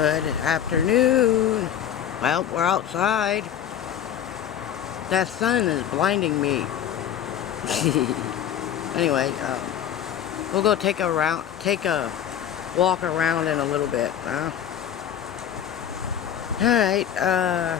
Good afternoon. Well, we're outside. That sun is blinding me. Anyway, we'll go take a walk around in a little bit. Alright, I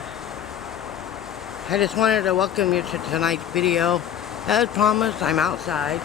just wanted to welcome you to tonight's video. As promised, I'm outside.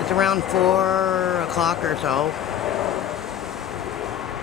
It's around 4 o'clock or so.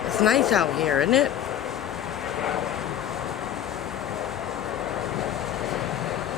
It's nice out here, isn't it?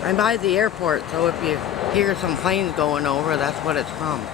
I'm by the airport, so if you hear some planes going over, that's what it's from.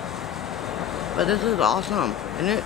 But this is awesome, isn't it?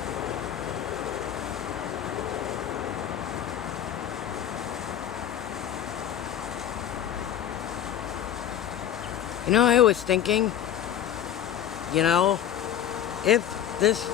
You know, I was thinking, you know, if this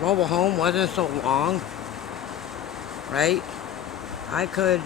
mobile home wasn't so long, right, I could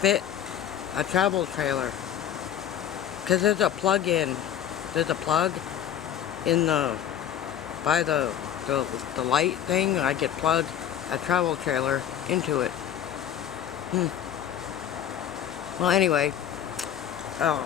fit a travel trailer, because there's a plug in by the light thing. I could plug a travel trailer into it. Well, anyway, I'll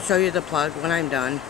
show you the plug when I'm done.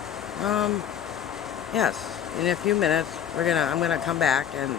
Yes, in a few minutes I'm gonna come back and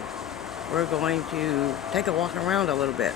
we're going to take a walk around a little bit.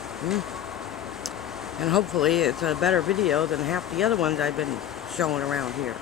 And hopefully it's a better video than half the other ones I've been showing around here.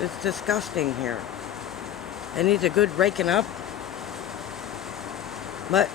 It's disgusting here. It needs a good raking up. But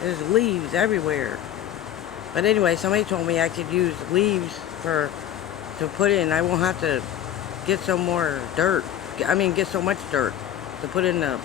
there's leaves everywhere. But anyway, somebody told me I could use leaves to put in. I won't have to get some more dirt. I mean, get so much dirt to put in the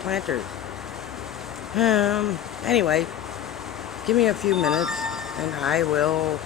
planters. Anyway, give me a few minutes and I will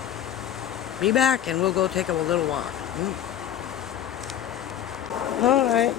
be back and we'll go take a little walk. Alright,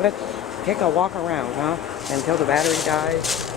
let's take a walk around, huh? Until the battery dies.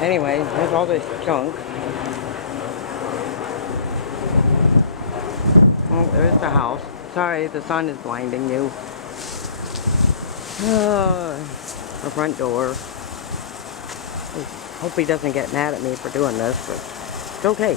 Anyway, there's all this junk. Oh, there's the house. Sorry, the sun is blinding you. The front door. Hope he doesn't get mad at me for doing this, but it's okay.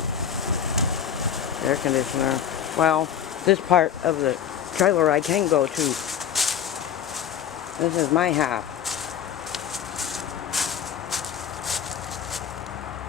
Air conditioner. Well, this part of the trailer I can go to. This is my half.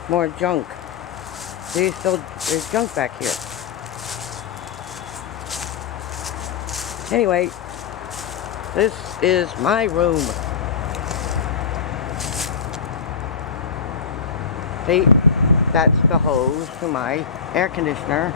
More junk. See, there's junk back here. Anyway, this is my room. See, that's the hose to my air conditioner,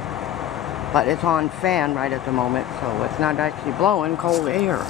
but it's on fan right at the moment, so it's not actually blowing cold air.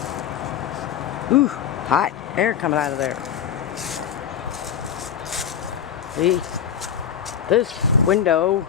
Ooh, hot air coming out of there. See, this window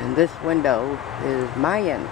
and this window is mine.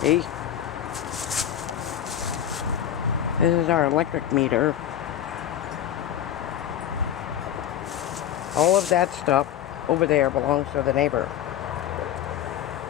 See? This is our electric meter. All of that stuff over there belongs to the neighbor.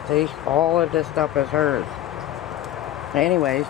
See? All of this stuff is hers. Anyways.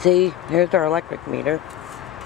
See? Here's our electric meter.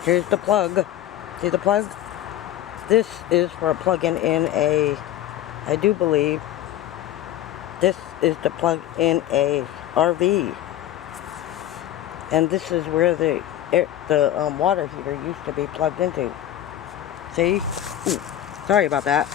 Here's the plug. See the plug? This is for plugging in I do believe, this is to plug in a RV. And this is where the water heater used to be plugged into. See? Ooh, sorry about that.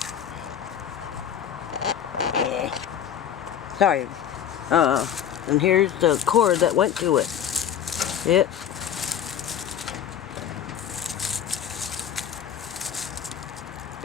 Sorry. And here's the cord that went to it. See it?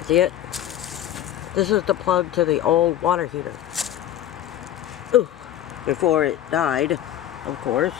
See it? This is the plug to the old water heater. Ooh, before it died, of course.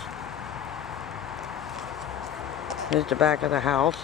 Here's the back of the house.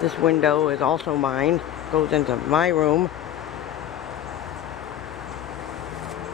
This window is also mine. Goes into my room.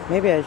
Maybe I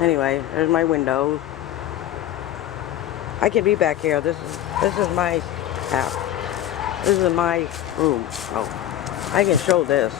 Anyway, there's my window. I can be back here. This is my house. This is my room. Oh, I can show this.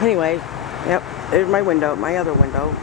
Anyway, yep, there's my window, my other window.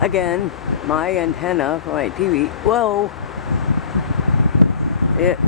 Again, my antenna for my TV. Whoa! Yep,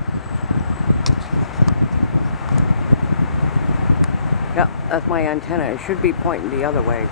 that's my antenna. It should be pointing the other way.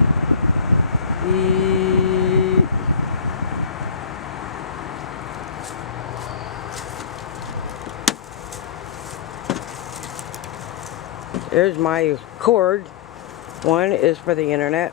There's my cord. One is for the internet.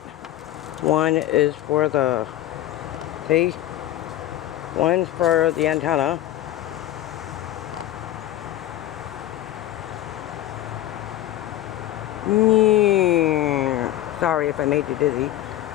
One is for the, see? One's for the antenna. Sorry if I made you dizzy.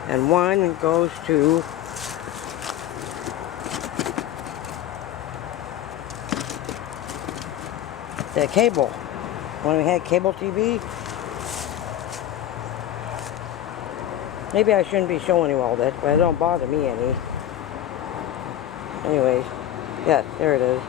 And one goes to the cable. When we had cable TV. Maybe I shouldn't be showing you all this, but it don't bother me any. Anyways, yes, there it is.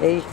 See?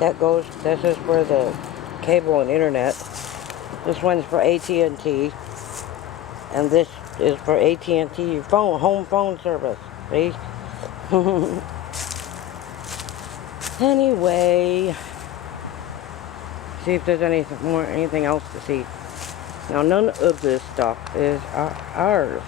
That goes, this is for the cable and internet. This one's for AT&T. And this is for AT&T phone, home phone service. See? Anyway, see if there's anything else to see. Now, none of this stuff is ours.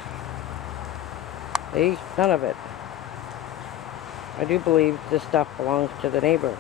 See? None of it. I do believe this stuff belongs to the neighbor.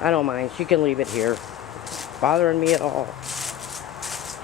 I don't mind. She can leave it here. It's bothering me at all.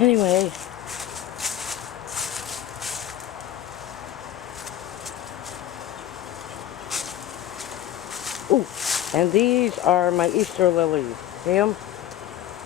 Anyway. Ooh, and these are my Easter lilies. See them?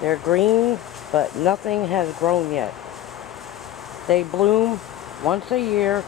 They're green, but nothing has grown yet. They bloom once a year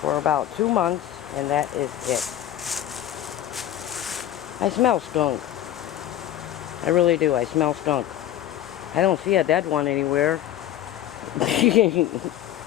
for about 2 months, and that is it. I smell skunk. I really do. I smell skunk. I don't see a dead one anywhere.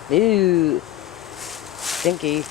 Ew. Stinky.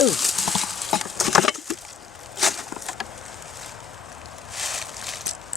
Ooh.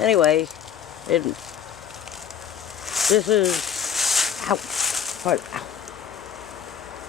Anyway, this is, ow, what, ow.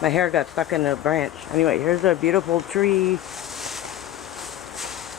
My hair got stuck in the branch. Anyway, here's a beautiful tree.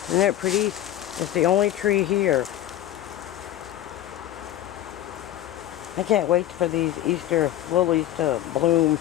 Isn't it pretty? It's the only tree here. I can't wait for these Easter lilies to bloom.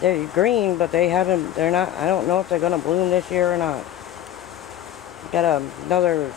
They're green, but they're not, I don't know if they're going to bloom this year or not. Got another,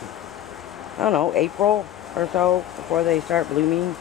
I don't know, April or so before they start blooming.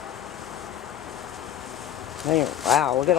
Anyway, wow, look at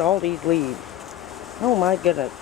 all these leaves. Oh my goodness.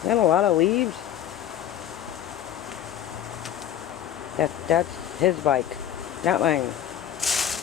Isn't that a lot of leaves? That's his bike, not mine.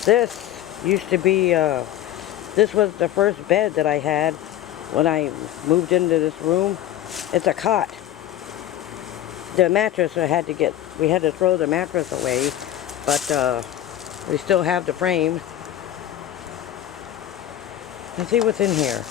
This used to be, this was the first bed that I had when I moved into this room. It's a cot. The mattress we had to throw the mattress away, but we still have the frame. Let's see what's in here.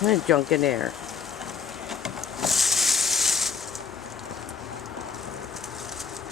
There's junk in there.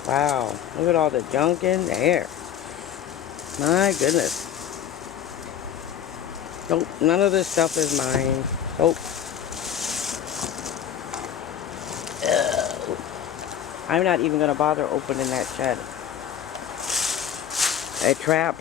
Wow, look at all the junk in there. My goodness. Nope, none of this stuff is mine. Nope. I'm not even going to bother opening that shed. A trap.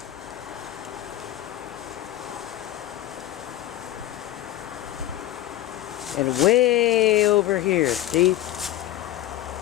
And way over here, see?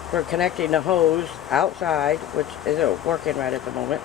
For connecting the hose outside, which isn't working right at the moment.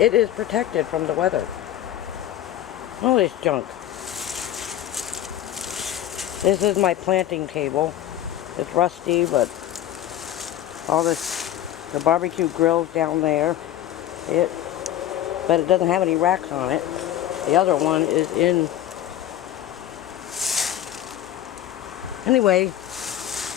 It is protected from the weather. All this junk. This is my planting table. It's rusty, but all this, the barbecue grill's down there. But it doesn't have any racks on it. The other one is in. Anyway,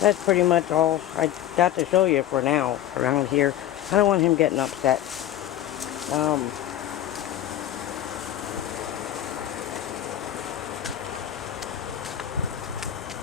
that's pretty much all I got to show you for now around here. I don't want him getting upset.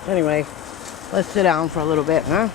Anyway, let's sit down for a little bit, huh?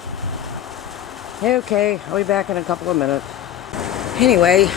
Okay, I'll be back in a couple of minutes. Anyway,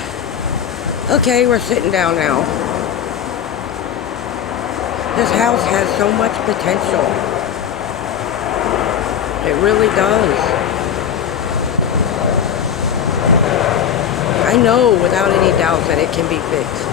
okay, we're sitting down now. This house has so much potential. It really does. I know without any doubt that it can be fixed.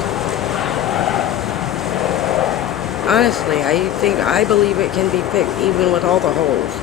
Honestly, I believe it can be fixed even with all the holes.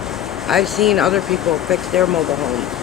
I've seen other people fix their mobile homes.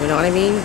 You know what I mean?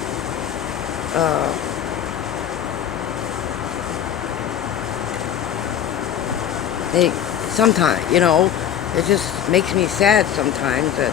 Sometimes, you know, it just makes me sad sometimes that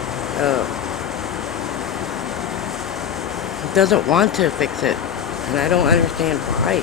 doesn't want to fix it, and I don't understand why.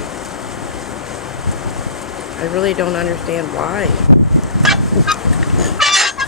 I really don't understand why.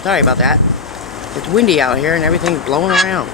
Sorry about that. It's windy out here and everything's blowing around.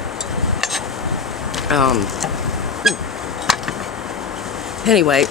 Anyway,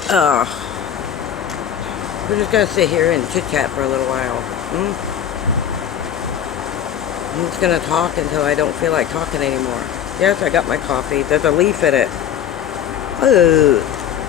we're just gonna sit here and chit chat for a little while. I'm just gonna talk until I don't feel like talking anymore. Yes, I got my coffee. There's a leaf in it.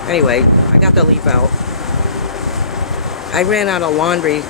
Anyway, I got the leaf out. I ran out of laundry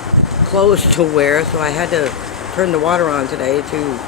clothes to wear, so I had to turn the water on today to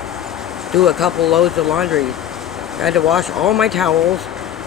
do a couple loads of laundry. I had to wash all my towels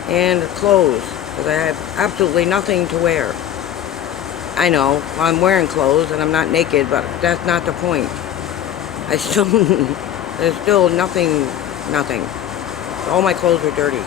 and clothes because I have absolutely nothing to wear. I know, I'm wearing clothes and I'm not naked, but that's not the point. There's still nothing. All my clothes are dirty.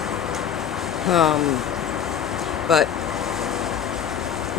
But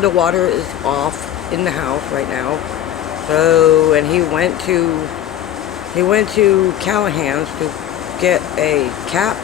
the water is off in the house right now. So, and he went to Callahan's to get a cap,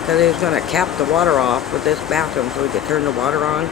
because he was going to cap the water off with this bathroom so we could turn the water on.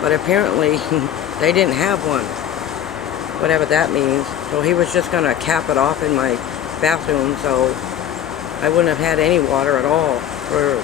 But apparently they didn't have one, whatever that means. So he was just going to cap it off in my bathroom, so I wouldn't have had any water at all for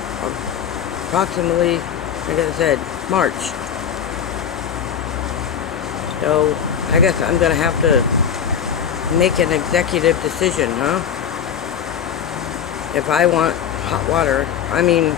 approximately, like I said, March. So I guess I'm going to have to make an executive decision, huh? If I want hot water, I mean,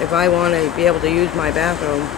if I want to be able to use my bathroom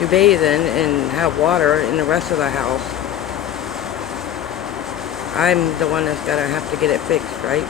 to bathe in and have water in the rest of the house, I'm the one that's going to have to get it fixed, right?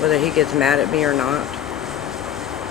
Whether he gets mad at me or not.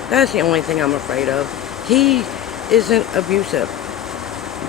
That's the only thing I'm afraid of. He isn't abusive.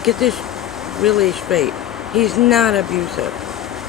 Get this really straight. He's not abusive.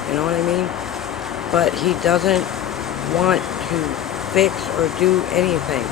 You know what I mean? But he doesn't want to fix or do anything.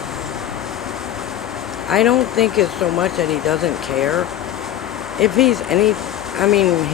I don't think it's so much that he doesn't care. If he's I mean,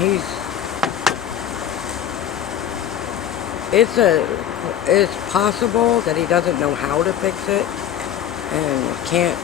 it's possible that he doesn't know how to fix it and can't.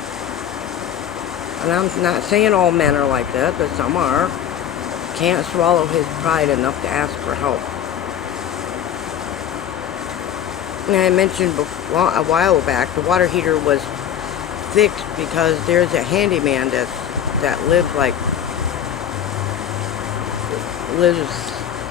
And I'm not saying all men are like that, but some are. Can't swallow his pride enough to ask for help. And I mentioned before, a while back, the water heater was fixed because there's a handyman that lives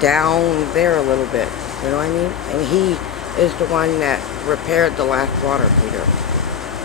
down there a little bit. You know what I mean? And he is the one that repaired the last water heater,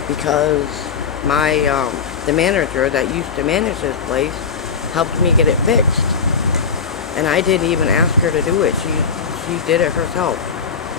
because the manager that used to manage this place helped me get it fixed, and I didn't even ask her to do it. She did it herself.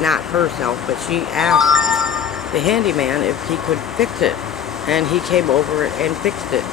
Not herself, but she asked the handyman if he could fix it, and he came over and fixed it.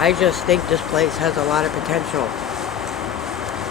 I just think this place has a lot of potential.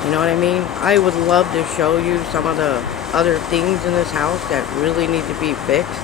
You know what I mean? I would love to show you some of the other things in this house that really need to be fixed.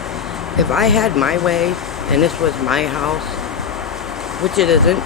If I had my way and this was my house, which it isn't,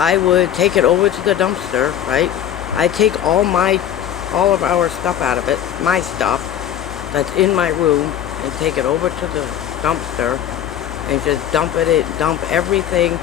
I would take it over to the dumpster, right? I'd take all of our stuff out of it, my stuff that's in my room, and take it over to the dumpster and just dump everything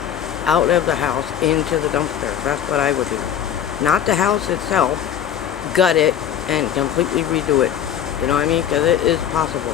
out of the house into the dumpster. That's what I would do. Not the house itself, gut it and completely redo it. You know what I mean? Because it is possible.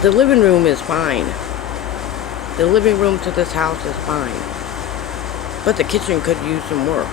The living room is fine. The living room to this house is fine. But the kitchen could use some work.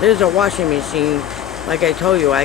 There's a washing machine. Like I told you, I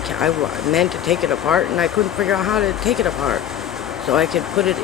meant to take it apart and I couldn't figure out how to take it apart. So I could put it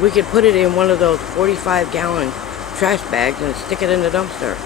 we could put it in one of those 45-gallon trash bags and stick it in the dumpster.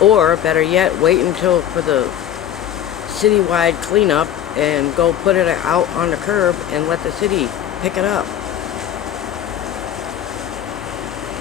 Or, better yet, wait until for the citywide cleanup and go put it out on the curb and let the city pick it up.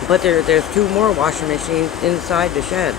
But there's 2 more washing machines inside the shed.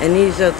And these are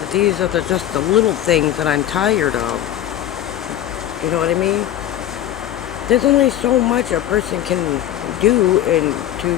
just the little things that I'm tired of. You know what I mean? There's only so much a person can do and to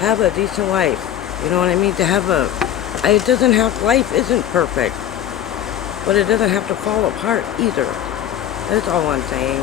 have a decent life. You know what I mean? To have it doesn't have, life isn't perfect. But it doesn't have to fall apart either. That's all I'm saying.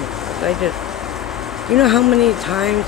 You know how many times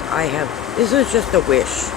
this is just a wish.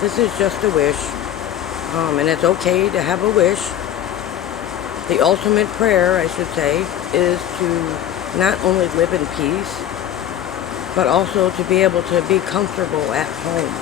This is just a wish. And it's okay to have a wish. The ultimate prayer, I should say, is to not only live in peace, but also to be able to be comfortable at home.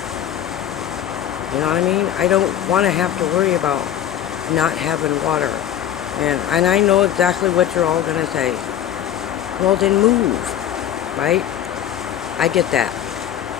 You know what I mean? I don't want to have to worry about not having water. And I know exactly what you're all going to say. Well, then move, right? I get that.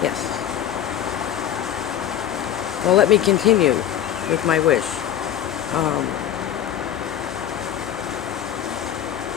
Yes. Well, let me continue with my wish.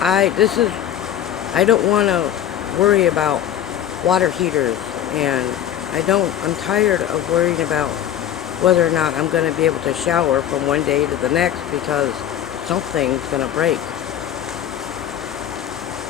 I don't want to worry about water heaters, and I'm tired of worrying about whether or not I'm going to be able to shower from one day to the next because something's going to break.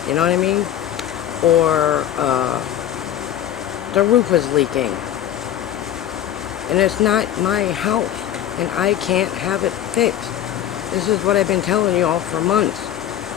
You know what I mean? Or the roof is leaking. And it's not my house, and I can't have it fixed. This is what I've been telling you all for months.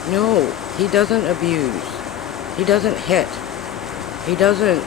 No, he doesn't abuse. He doesn't hit. He doesn't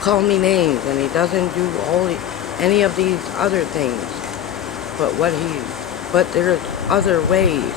call me names, and he doesn't do any of these other things. But there's other ways.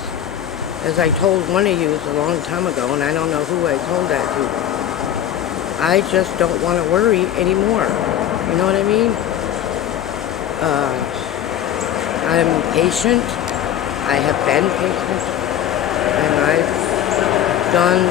As I told one of you a long time ago, and I don't know who I told that to, I just don't want to worry anymore. You know what I mean? I'm patient. I have been patient. And I've done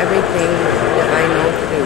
everything that I know to do.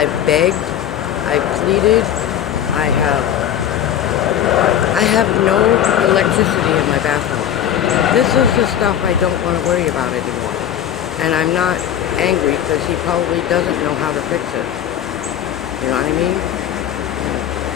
I've begged. I've pleaded. I have no electricity in my bathroom. This is the stuff I don't want to worry about anymore. And I'm not angry because he probably doesn't know how to fix it. You know what I mean?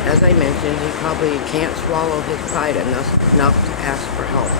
As I mentioned, he probably can't swallow his pride enough to ask for help.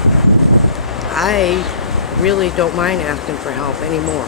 I really don't mind asking for help anymore.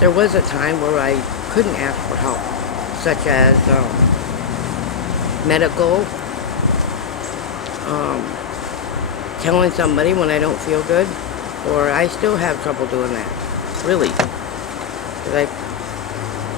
There was a time where I couldn't ask for help, such as medical, telling somebody when I don't feel good, or I still have trouble doing that, really. Because I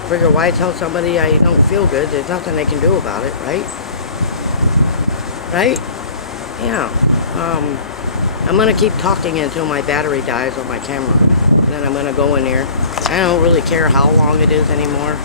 figure, why tell somebody I don't feel good? There's nothing they can do about it, right? Right? Yeah. I'm going to keep talking until my battery dies on my camera. And then I'm going to go in there. I don't really care how long it is anymore.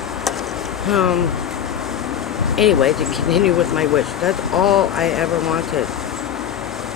Anyway, to continue with my wish. That's all I ever wanted.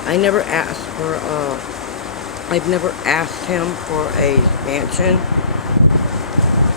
I never asked for I've never asked him for a mansion.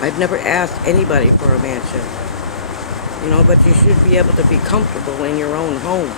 I've never asked anybody for a mansion. You know, but you should be able to be comfortable in your own home.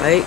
Right?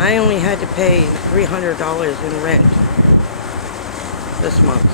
I only had to pay $300 in rent this month.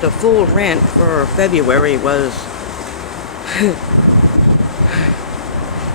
The full rent for February was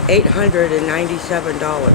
$897,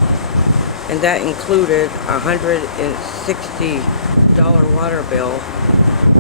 and that included a $160 water bill.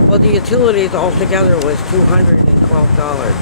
Well, the utilities altogether was $212,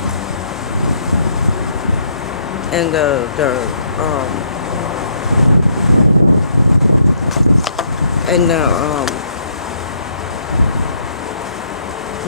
and and the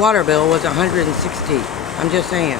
water bill was $160. I'm just saying.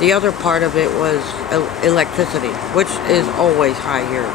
The other part of it was electricity, which is always high here.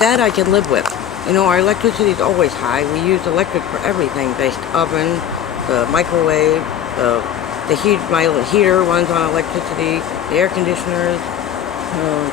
That I can live with. You know, our electricity is always high. We use electric for everything. The oven, the microwave, the heat. My heater runs on electricity. The air conditioners,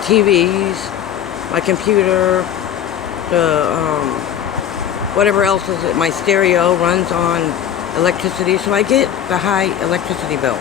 TVs, my computer, the whatever else is it. My stereo runs on electricity, so I get the high electricity bill.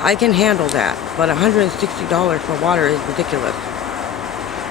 I can handle that, but $160 for water is ridiculous.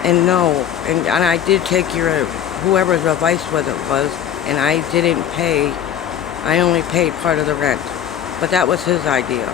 And no, and I did take whoever's advice was, and I didn't pay. I only paid part of the rent, but that was his idea,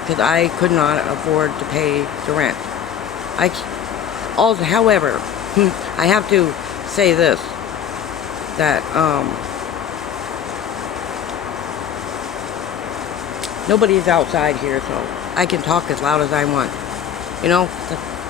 because I could not afford to pay the rent. However, I have to say this, that nobody's outside here, so I can talk as loud as I want. You know,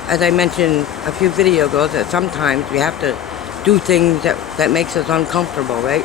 as I mentioned a few videos ago, that sometimes we have to do things that makes us uncomfortable, right?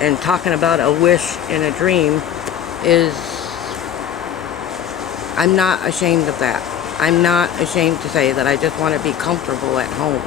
And talking about a wish and a dream is, I'm not ashamed of that. I'm not ashamed to say that I just want to be comfortable at home.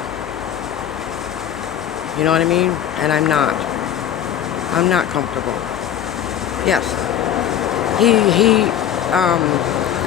You know what I mean? And I'm not. I'm not comfortable. Yes.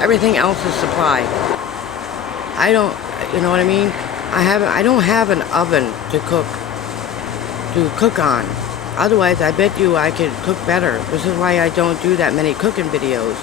Everything else is supplied. I don't, you know what I mean? I don't have an oven to cook on. Otherwise, I bet you I could cook better. This is why I don't do that many cooking videos.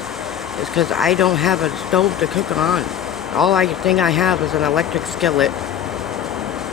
It's because I don't have a stove to cook on. All thing I have is an electric skillet.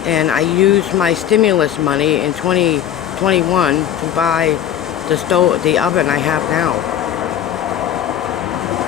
And I used my stimulus money in 2021 to buy the oven I have now.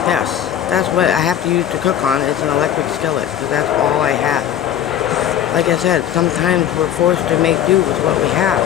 Yes, that's what I have to use to cook on, is an electric skillet, because that's all I have. Like I said, sometimes we're forced to make do with what we have.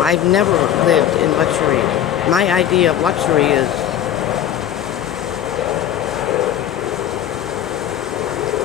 I've never lived in luxury. My idea of luxury is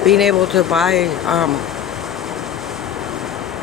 being able to buy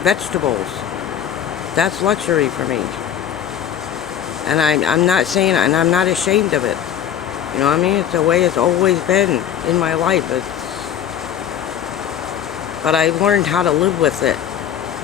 vegetables. That's luxury for me. And I'm not saying, and I'm not ashamed of it. You know what I mean? It's the way it's always been in my life. But I learned how to live with it.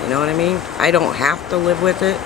You know what I mean? I don't have to live with it,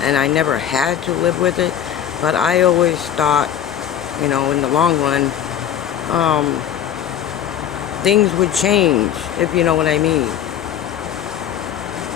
and I never had to live with it. But I always thought, you know, in the long run, things would change, if you know what I mean.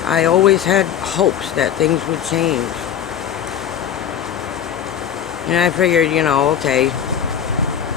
I always had hopes that things would change. And I figured, you know, okay,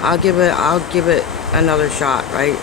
I'll give it another shot, right?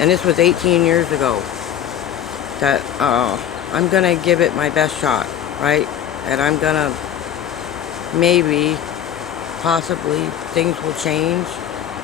And this was 18 years ago. That I'm gonna give it my best shot, right? And I'm gonna, maybe, possibly, things will change,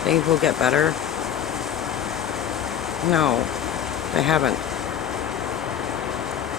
things will get better. No, they haven't.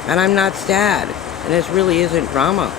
And I'm not sad, and this really isn't drama.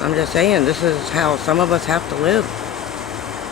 I'm just saying, this is how some of us have to live.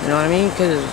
You know what I mean? Because,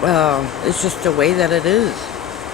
well, it's just the way that it is.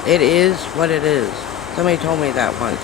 It is what it is. Somebody told me that once.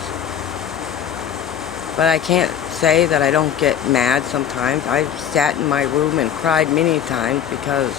But I can't say that I don't get mad sometimes. I've sat in my room and cried many times because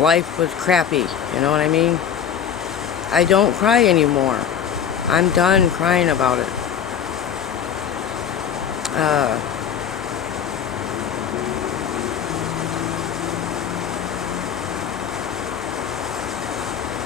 life was crappy. You know what I mean? I don't cry anymore. I'm done crying about it.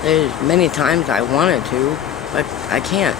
There's many times I wanted to, but I can't.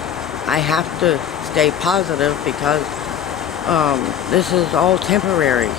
I have to stay positive because this is all temporary.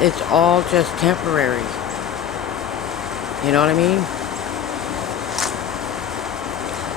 It's all just temporary. You know what I mean?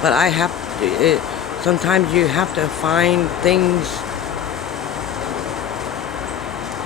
But I have to, sometimes you have to find things,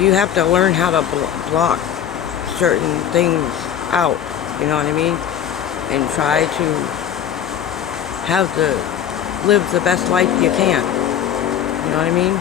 you have to learn how to block certain things out, you know what I mean? And try to live the best life you can, you know what I mean?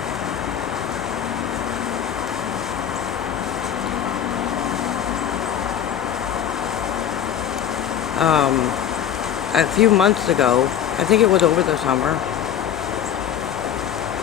a few months ago, I think it was over the summer,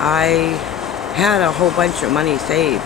I had a whole bunch of money saved.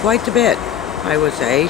Quite a bit, I would say.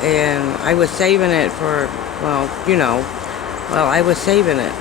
And I was saving it for, well, you know, I was saving it.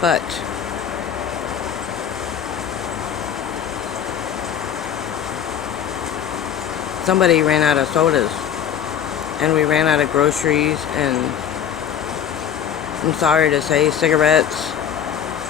But somebody ran out of sodas, and we ran out of groceries, and I'm sorry to say, cigarettes,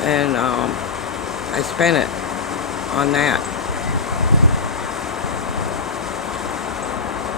and I spent it on that.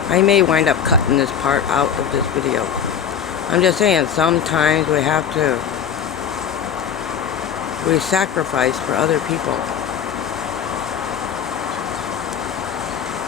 I may wind up cutting this part out of this video. I'm just saying, sometimes we have to, we sacrifice for other people.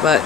But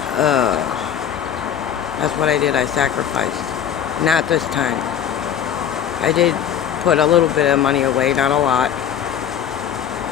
that's what I did. I sacrificed. Not this time. I did put a little bit of money away, not a lot.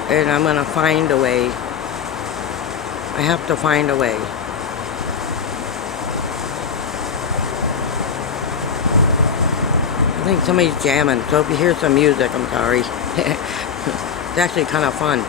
And I'm gonna find a way. I have to find a way. I think somebody's jamming, so if you hear some music, I'm sorry. It's actually kind of fun.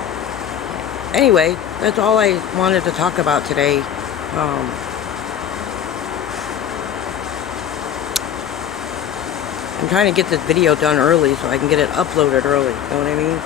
Anyway, that's all I wanted to talk about today. I'm trying to get this video done early so I can get it uploaded early, you know what I mean?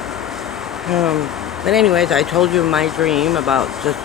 But anyways, I told you my dream about just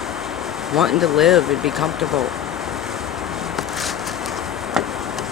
wanting to live and be comfortable.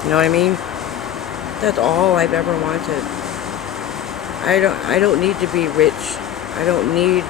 You know what I mean? That's all I've ever wanted. I don't need to be rich. I don't need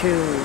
to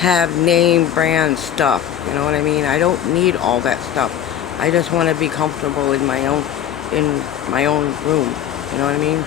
have name brand stuff. You know what I mean? I don't need all that stuff. I just want to be comfortable in my own room. You know what I mean?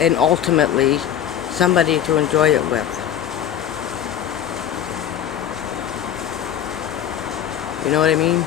And ultimately, somebody to enjoy it with. You know what I mean?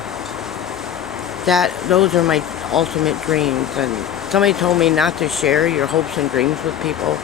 Those are my ultimate dreams. And somebody told me not to share your hopes and dreams with people.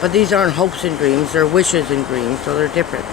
But these aren't hopes and dreams, they're wishes and dreams, so they're different.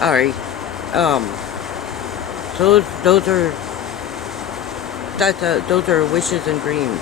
Sorry. So those are wishes and dreams.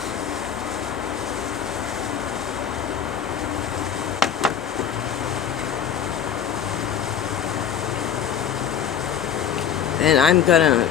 And I'm gonna,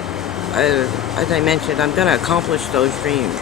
as I mentioned, I'm gonna accomplish those dreams.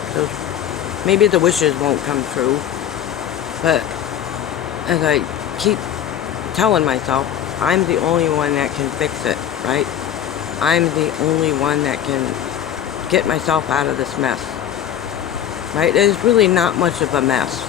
Maybe the wishes won't come true, but as I keep telling myself, I'm the only one that can fix it, right? I'm the only one that can get myself out of this mess, right? There's really not much of a mess.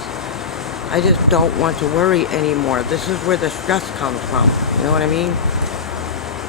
I just don't want to worry anymore. This is where the stress comes from, you know what I mean?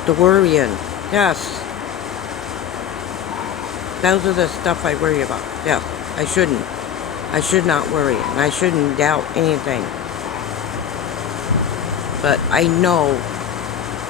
The worrying. Yes. Those are the stuff I worry about. Yeah, I shouldn't. I should not worry, and I shouldn't doubt anything. But I know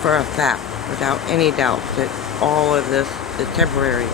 for a fact, without any doubt, that all of this is temporary.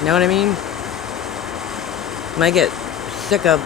You know what I mean? When I get sick of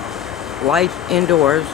life indoors,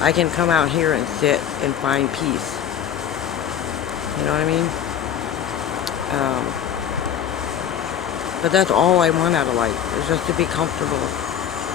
I can come out here and sit and find peace. You know what I mean? But that's all I want out of life, is just to be comfortable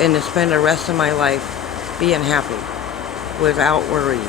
and to spend the rest of my life being happy without worries.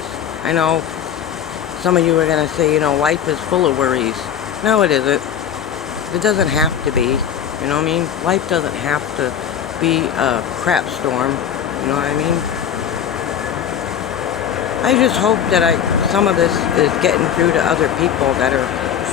I know some of you are going to say, you know, life is full of worries. No, it isn't. It doesn't have to be. You know what I mean? Life doesn't have to be a crap storm. You know what I mean? I just hope that some of this is getting through to other people that are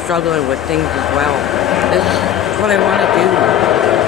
struggling with things as well. This is what I want to do.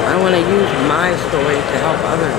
I want to use my story to help others.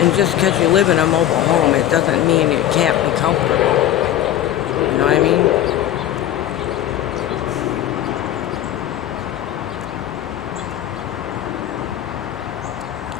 And just because you live in a mobile home, it doesn't mean it can't be comfortable. You know what I mean?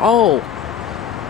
Oh,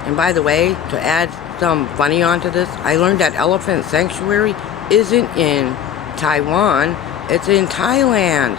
and by the way, to add some funny onto this. I learned that elephant sanctuary isn't in Taiwan, it's in Thailand.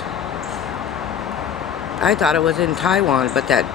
I thought it was in Taiwan, but that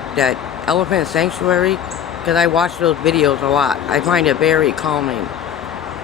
elephant sanctuary, because I watch those videos a lot, I find it very calming.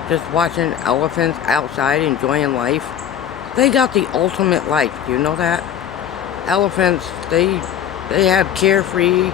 Just watching elephants outside enjoying life. They got the ultimate life, do you know that? Elephants, they have carefree,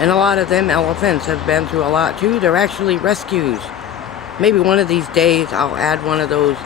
and a lot of them elephants have been through a lot too. They're actually rescues. Maybe one of these days I'll add one of those.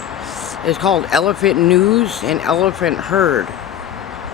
It's called Elephant News and Elephant Herd.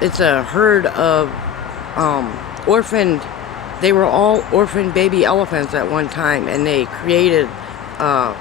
It's a herd of orphaned, they were all orphaned baby elephants at one time, and they created a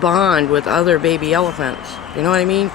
bond with other baby elephants. You know what I mean?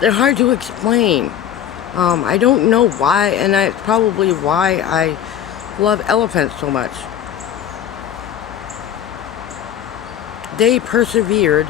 They're hard to explain. I don't know why, and that's probably why I love elephants so much. They persevered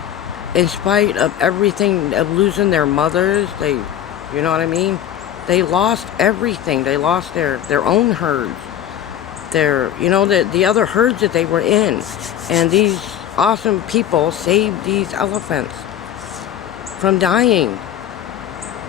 in spite of everything, of losing their mothers. You know what I mean? They lost everything. They lost their own herds. The other herds that they were in. And these awesome people saved these elephants from dying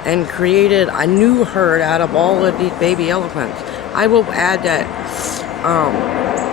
and created a new herd out of all of these baby elephants. I will add that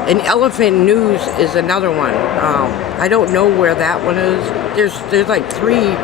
an Elephant News is another one. I don't know where that one is. There's like three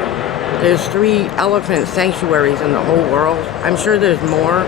elephant sanctuaries in the whole world. I'm sure there's more,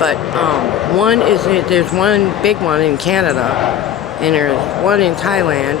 but there's one big one in Canada, and there's one in Thailand,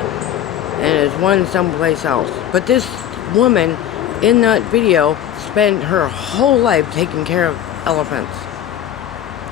and there's one someplace else. But this woman in that video spent her whole life taking care of elephants,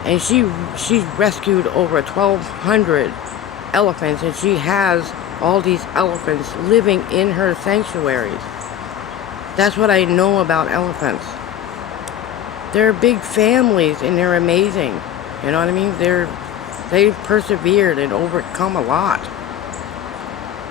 and she's rescued over 1,200 elephants, and she has all these elephants living in her sanctuaries. That's what I know about elephants. They're big families, and they're amazing. You know what I mean? They've persevered and overcome a lot.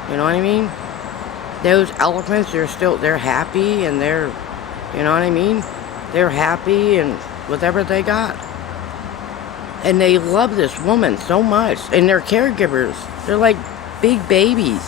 You know what I mean? Those elephants, they're happy, and you know what I mean? They're happy and whatever they got. And they love this woman so much. And they're caregivers. They're like big babies.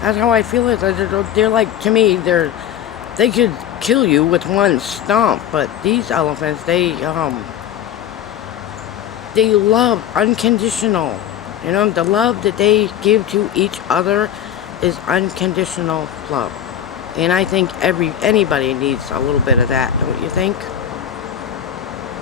That's how I feel it. They're like, to me, they could kill you with one stomp. But these elephants, they love unconditional. You know, the love that they give to each other is unconditional love. And I think anybody needs a little bit of that, don't you think?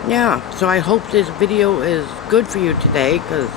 Yeah, so I hope this video is good for you today, because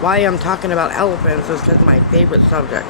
why I'm talking about elephants is just my favorite subject.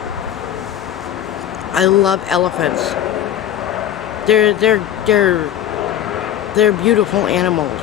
I love elephants. They're beautiful animals,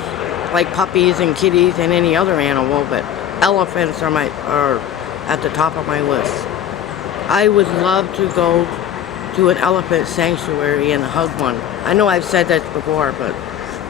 like puppies and kitties and any other animal, but elephants are at the top of my list. I would love to go to an elephant sanctuary and hug one. I know I've said that before, but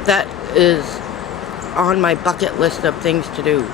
that is on my bucket list of things to do.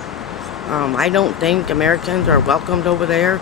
I don't think Americans are welcomed over there,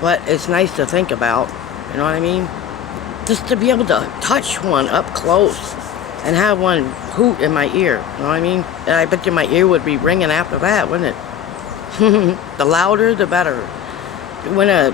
but it's nice to think about. You know what I mean? Just to be able to touch one up close and have one hoot in my ear. You know what I mean? And I bet you my ear would be ringing after that, wouldn't it? The louder, the better. When a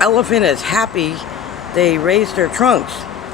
elephant is happy, they raise their trunks.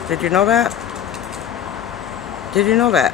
Did you know that? Did you know that?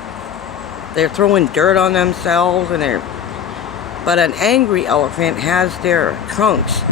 They're throwing dirt on themselves, but an angry elephant has their trunks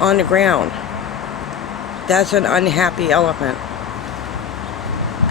on the ground. That's an unhappy elephant.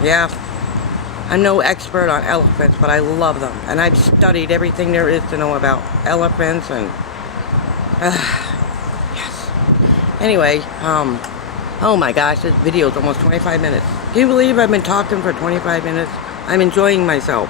Yeah. I'm no expert on elephants, but I love them. And I've studied everything there is to know about elephants, and yes. Anyway, oh my gosh, this video is almost 25 minutes. Can you believe I've been talking for 25 minutes? I'm enjoying myself.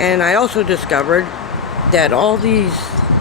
And I also discovered that all these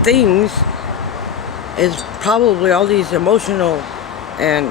things is probably all these emotional and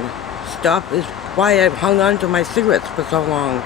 stuff is why I've hung on to my cigarettes for so long.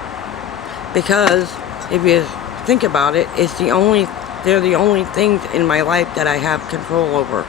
Because if you think about it, they're the only things in my life that I have control over.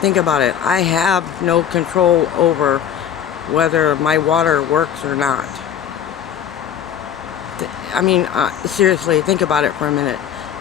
Think about it. I have no control over whether my water works or not. I mean, seriously, think about it for a minute.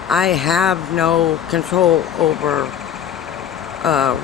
I have no control over,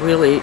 really,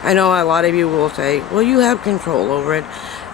I know a lot of you will say, well, you have control over it.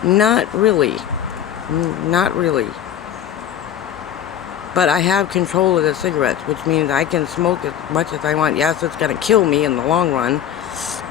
Not really. Not really. But I have control of the cigarettes, which means I can smoke as much as I want. Yes, it's going to kill me in the long run,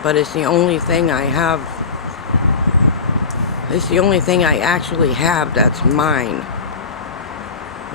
but it's the only thing I have. It's the only thing I actually have that's mine.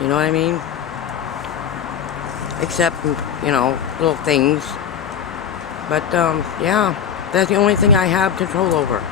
You know what I mean? Except, you know, little things. But, yeah, that's the only thing I have control over.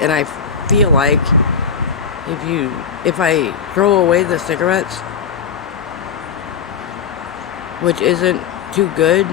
And I feel like if I throw away the cigarettes, which isn't too good,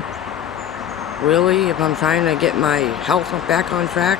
really, if I'm trying to get my health back on track,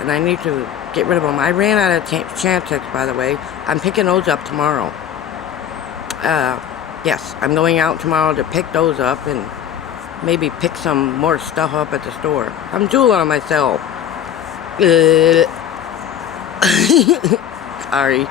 and I need to get rid of them. I ran out of Chantix, by the way. I'm picking those up tomorrow. Yes, I'm going out tomorrow to pick those up and maybe pick some more stuff up at the store. I'm drooling on myself. Sorry.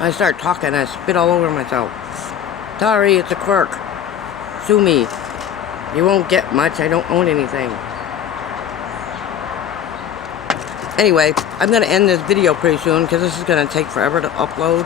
I start talking, I spit all over myself. Sorry, it's a quirk. Sue me. You won't get much, I don't own anything. Anyway, I'm going to end this video pretty soon because this is going to take forever to upload.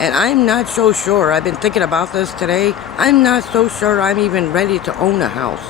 And I'm not so sure, I've been thinking about this today, I'm not so sure I'm even ready to own a house.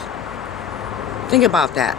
Think about that.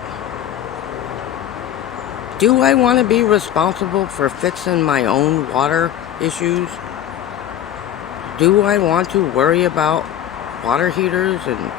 Do I want to be responsible for fixing my own water issues? Do I want to worry about water heaters and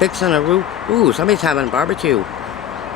fixing a roof? Ooh, somebody's having barbecue.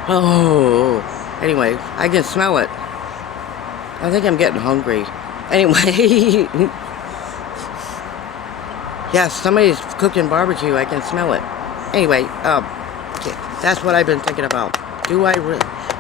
Oh, anyway, I can smell it. I think I'm getting hungry. Anyway, yes, somebody's cooking barbecue. I can smell it. Anyway, okay, that's what I've been thinking about.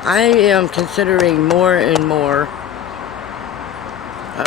I am considering more and more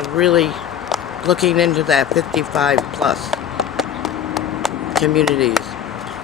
really looking into that 55 plus communities.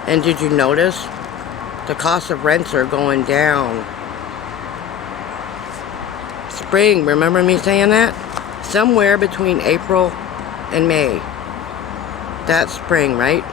And did you notice the cost of rents are going down? Spring, remember me saying that? Somewhere between April and May. That's spring, right?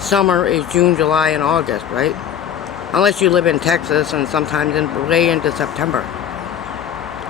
Summer is June, July, and August, right? Unless you live in Texas and sometimes way into September.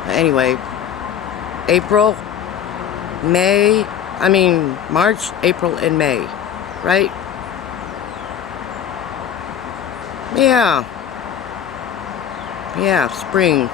Anyway, April, May, March, April, and May, right? Yeah, spring.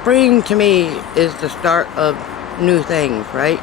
Spring to me is the start of new things, right?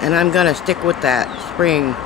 And I'm gonna stick with that, spring.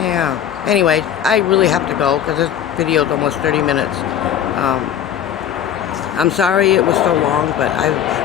Yeah. Anyway, I really have to go because this video is almost 30 minutes. I'm sorry it was so long, but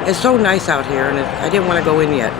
it's so nice out here, and I didn't want to go in yet.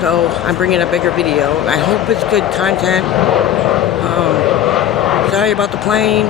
So I'm bringing a bigger video. I hope it's good content. Sorry about the plane.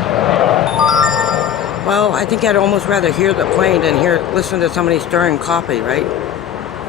Well, I think I'd almost rather hear the plane than listen to somebody stirring coffee, right?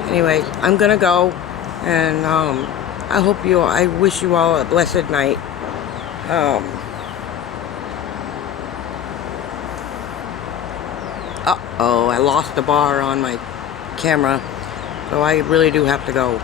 Anyway, I'm gonna go, and I wish you all a blessed night. Uh-oh, I lost the bar on my camera, so I really do have to go.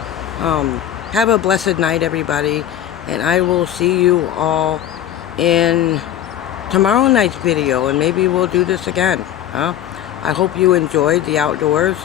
Have a blessed night, everybody, and I will see you all in tomorrow night's video, and maybe we'll do this again. I hope you enjoyed the outdoors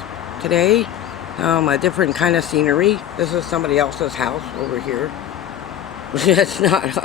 today. A different kind of scenery. This is somebody else's house over here. It's not.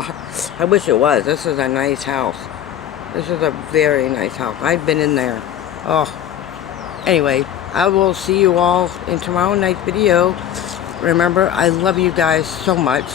I wish it was. This is a nice house. This is a very nice house. I've been in there. Oh. Anyway, I will see you all in tomorrow night's video. Remember, I love you guys so much.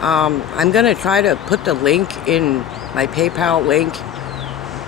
I'm going to try to put the link in my PayPal link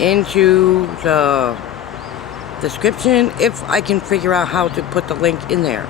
into the description if I can figure out how to put the link in there.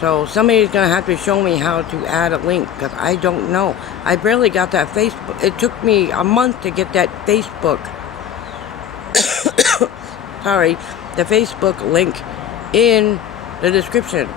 So somebody's going to have to show me how to add a link because I don't know. I barely got that Facebook. It took me a month to get that Facebook. Sorry, the Facebook link in the description.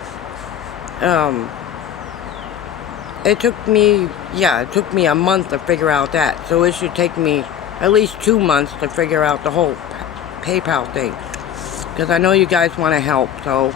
It took me, yeah, it took me a month to figure out that. So it should take me at least 2 months to figure out the whole PayPal thing. Because I know you guys want to help, so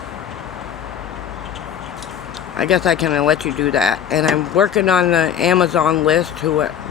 I guess I can let you do that. And I'm working on the Amazon list,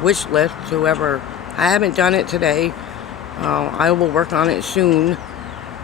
wish list, whoever. I haven't done it today. I will work on it soon.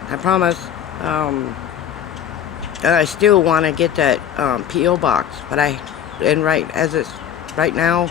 I promise. And I still want to get that P.O. box, but right now,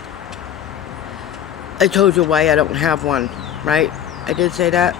I told you why I don't have one, right? I did say that.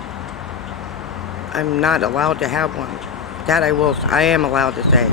I'm not allowed to have one. That I am allowed to say.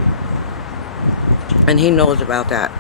And he knows about that.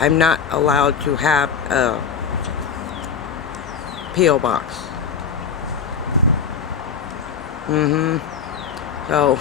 I'm not allowed to have a P.O. box. So,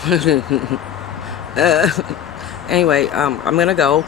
anyway, I'm gonna go.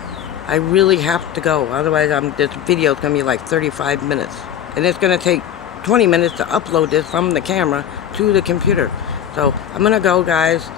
I really have to go. Otherwise, this video is gonna be like 35 minutes. And it's gonna take 20 minutes to upload this from the camera to the computer. So, I'm gonna go, guys.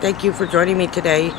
Thank you for joining me today.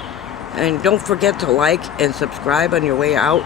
And don't forget to like and subscribe on your way out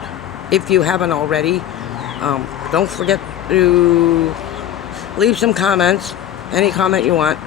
if you haven't already. Don't forget to leave some comments, any comment you want.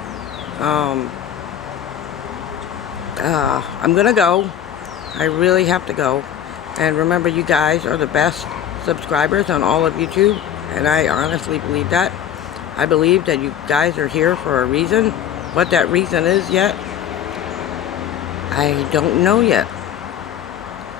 I'm gonna go. I really have to go. And remember, you guys are the best subscribers on all of YouTube, and I honestly believe that. I believe that you guys are here for a reason. What that reason is yet, I don't know yet.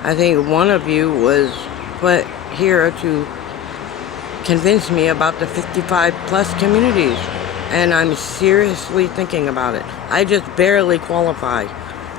I think one of you was put here to convince me about the 55 plus communities, and I'm seriously thinking about it. I just barely qualify.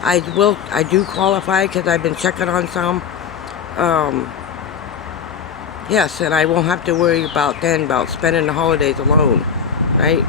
I do qualify because I've been checking on some. Yes, and I won't have to worry about spending the holidays alone, right?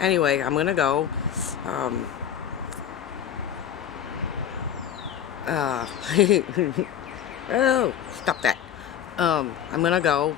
Anyway, I'm gonna go. Oh, stop that. I'm gonna go.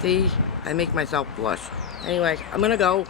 See, I make myself blush. Anyway, I'm gonna go.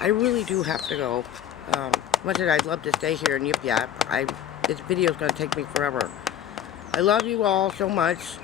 I really do have to go. Much as I'd love to stay here and yip yap, this video is gonna take me forever. I love you all so much.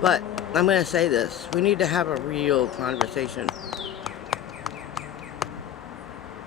But I'm gonna say this: we need to have a real conversation.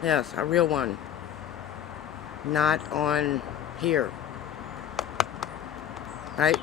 Yes, a real one. Not on here. Right?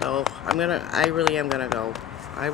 So, I really am gonna go. I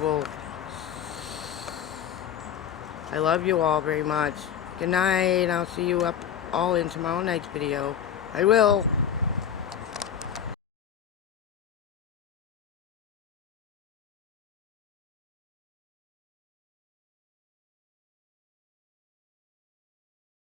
love you all very much. Good night. I'll see you all in tomorrow night's video. I will.